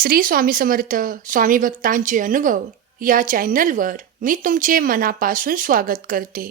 श्री स्वामी समर्थ स्वामी भक्तांचे अनुभव या चॅनलवर मी तुमचे मनापासून स्वागत करते.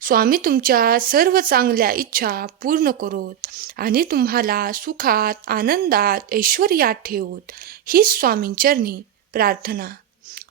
स्वामी तुमच्या सर्व चांगल्या इच्छा पूर्ण करोत आणि तुम्हाला सुखात आनंदात ऐश्वर्यात ठेवोत हीच स्वामींचरणी प्रार्थना.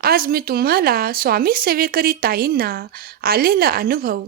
आज मी तुम्हाला स्वामी सेवेकरी ताईंना आलेला अनुभव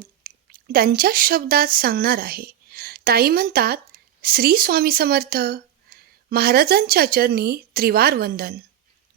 त्यांच्या शब्दात सांगणार आहे. ताई म्हणतात, श्री स्वामी समर्थ. महाराजांच्या चरणी त्रिवार वंदन.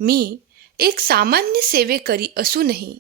मी एक सामान्य सेवेकरी असूनही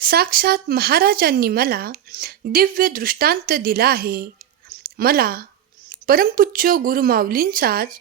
साक्षात महाराजांनी मला दिव्य दृष्टांत दिला आहे. मला परमपूज्य गुरुमाऊलींचाच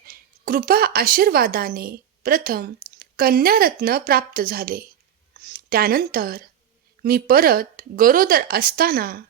कृपा आशीर्वादाने प्रथम कन्यारत्न प्राप्त झाले. त्यानंतर मी परत गरोदर असताना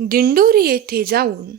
दिंडोरी येथे जाऊन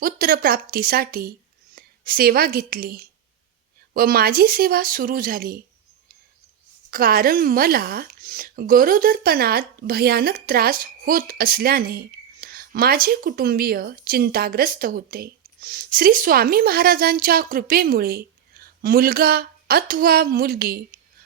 पुत्रप्राप्तीसाठी सेवा घेतली व माझी सेवा सुरू झाली. कारण मला गरोदरपणात भयानक त्रास होत असल्याने माझे कुटुंबीय चिंताग्रस्त होते. श्री स्वामी महाराजांच्या कृपेमुळे मुलगा अथवा मुलगी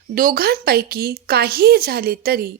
दोघांपैकी काहीही झाले तरी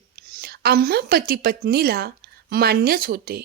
आम्हा पती पत्नीला मान्यच होते.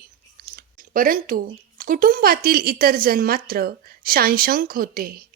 परंतु कुटुंबातील इतर जण मात्र साशंक होते.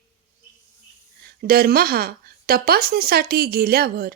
दरमहा तपासणीसाठी गेल्यावर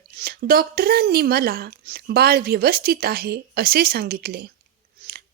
डॉक्टरांनी मला बाळ व्यवस्थित आहे असे सांगितले.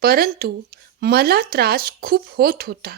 परंतु मला त्रास खूप होत होता.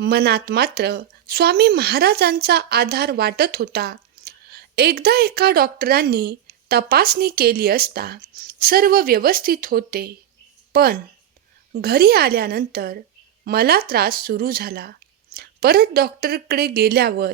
मनात मात्र स्वामी महाराजांचा आधार वाटत होता. एकदा एका डॉक्टरांनी तपासणी केली असता सर्व व्यवस्थित होते, पण घरी आल्यानंतर मला त्रास सुरू झाला. परत डॉक्टरकडे गेल्यावर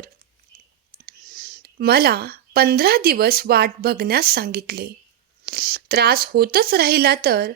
मला 15 दिवस वाट बघण्यास सांगितले. त्रास होतच राहिला तर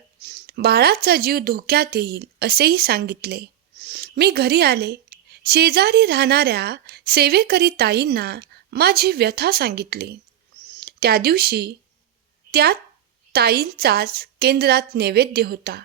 बाळाचा जीव धोक्यात येईल असेही सांगितले. मी घरी आले. शेजारी राहणाऱ्या सेवेकरी ताईंना माझी व्यथा सांगितली. त्या दिवशी त्या ताईंचाच केंद्रात नैवेद्य होता.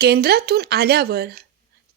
केंद्रातून आल्यावर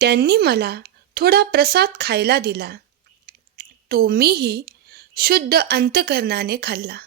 त्यांनी मला थोडा प्रसाद खायला दिला. तो मीही शुद्ध अंतकरणाने खाल्ला.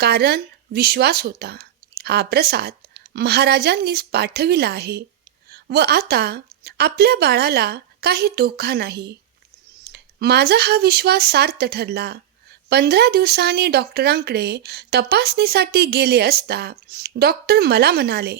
कारण विश्वास होता हा प्रसाद महाराजांनीच पाठविला आहे व आता आपल्या बाळाला काही धोका नाही. माझा हा विश्वास सार्थ ठरला. 15 दिवसांनी डॉक्टरांकडे तपासणीसाठी गेले असता डॉक्टर मला म्हणाले,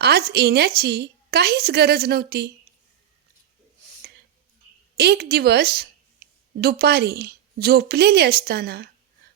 आज येण्याची काहीच गरज नव्हती. एक दिवस दुपारी झोपलेले असताना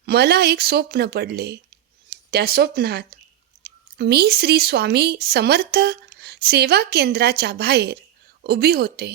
मला एक स्वप्न पडले. त्या स्वप्नात मी श्री स्वामी समर्थ सेवा केंद्राच्या बाहेर उभी होते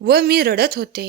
व मी रडत होते.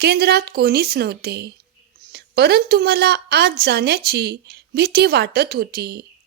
केंद्रात कोणीच नव्हते, परंतु मला आज जाण्याची भीती वाटत होती.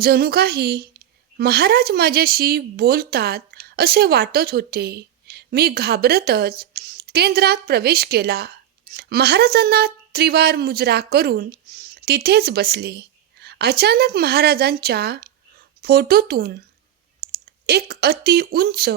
जणू काही महाराज माझ्याशी बोलतात असे वाटत होते. मी घाबरतच केंद्रात प्रवेश केला. महाराजांना त्रिवार मुजरा करून तिथेच बसले. अचानक महाराजांच्या फोटोतून एक अति उंच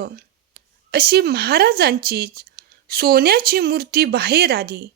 अशी महाराजांचीच सोन्याची मूर्ती बाहेर आली.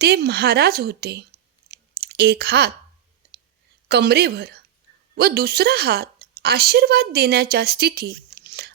ते महाराज होते. एक हात कमरेवर व दुसरा हात आशीर्वाद देण्याच्या स्थितीत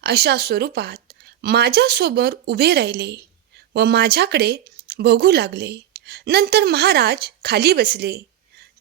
अशा स्वरूपात माझ्यासमोर उभे राहिले व माझ्याकडे बघू लागले. नंतर महाराज खाली बसले.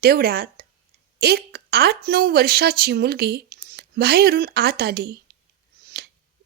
तेवढ्यात एक 8-9 वर्षाची मुलगी बाहेरून आत आली.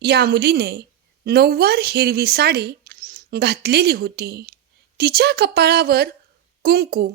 या मुलीने नऊवार हिरवी साडी घातलेली होती. तिच्या कपाळावर कुंकू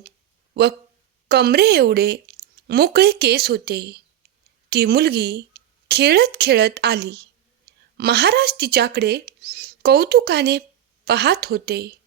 व कमरे एवढे मोकळे केस होते. ती मुलगी खेळत खेळत आली. महाराज तिच्याकडे कौतुकाने पाहत होते.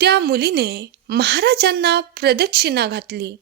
त्या मुलीने महाराजांना प्रदक्षिणा घातली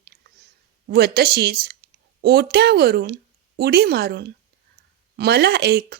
व तशीच ओट्यावरून उडी मारून मला एक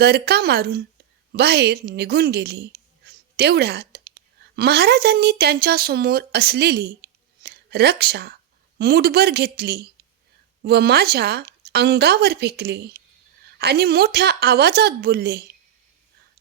गरका मारून बाहेर निघून गेली. तेवढ्यात महाराजांनी त्यांच्यासमोर असलेली रक्षा मूठभर घेतली व माझ्या अंगावर फेकली आणि मोठ्या आवाजात बोलले,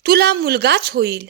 तुला मुलगाच होईल.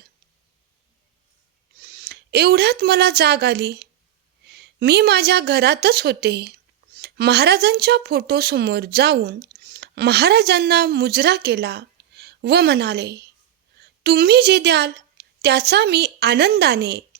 एवढ्यात मला जाग आली. मी माझ्या घरातच होते. महाराजांच्या फोटोसमोर जाऊन महाराजांना मुजरा केला व म्हणाले, तुम्ही जे द्याल त्याचा मी आनंदाने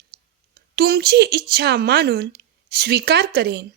तुमची इच्छा मानून स्वीकार करेन.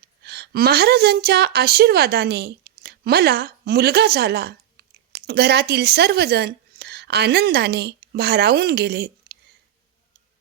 महाराजांच्या आशीर्वादाने मला मुलगा झाला. घरातील सर्वजण आनंदाने भारावून गेलेत.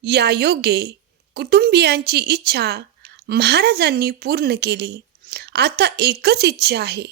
या योगे कुटुंबियांची इच्छा महाराजांनी पूर्ण केली. आता एकच इच्छा आहे.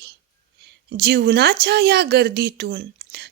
जीवनाच्या या गर्दीतून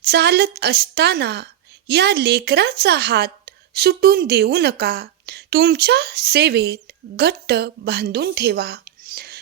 चालत असताना या लेकराचा हात सुटून देऊ नका. तुमच्या सेवेत घट्ट बांधून ठेवा.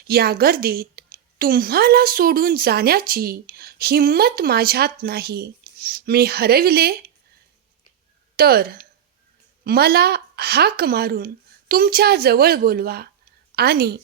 या गर्दीत तुम्हाला सोडून जाण्याची हिम्मत माझ्यात नाही. मी हरविले तर मला हाक मारून तुमच्या जवळ बोलवा आणि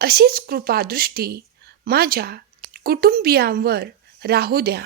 अशीच कृपादृष्टी माझ्या कुटुंबियांवर राहू द्या.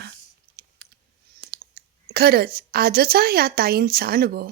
खरंच आजचा या ताईंचा अनुभव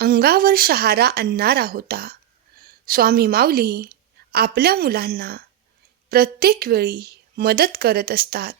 अंगावर शहारा आणणारा होता. स्वामी माऊली आपल्या मुलांना प्रत्येक वेळी मदत करत असतात.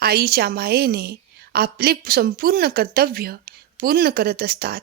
आईच्या मायेने आपले संपूर्ण कर्तव्य पूर्ण करत असतात.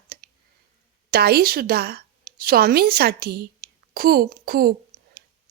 ताईसुद्धा स्वामींसाठी खूप खूप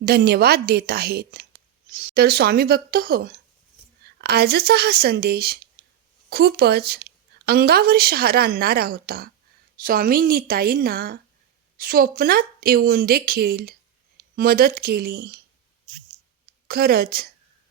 धन्यवाद देत आहेत. तर स्वामी भक्त हो, आजचा हा संदेश खूपच अंगावर शहारा आणणारा होता. स्वामींनी ताईंना स्वप्नात येऊन देखील मदत केली. खरंच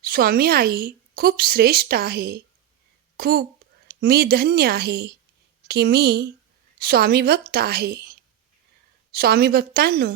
स्वामी आई खूप श्रेष्ठ आहे. खूप मी धन्य आहे की मी स्वामी भक्त आहे. स्वामी भक्तांनो,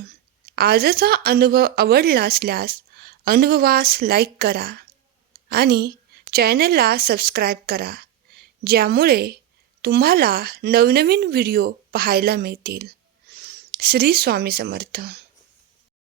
आजचा अनुभव आवडला असल्यास अनुभवास लाईक करा आणि चॅनलला सबस्क्राईब करा, ज्यामुळे तुम्हाला नवनवीन व्हिडिओ पाहायला मिळतील. श्री स्वामी समर्थ.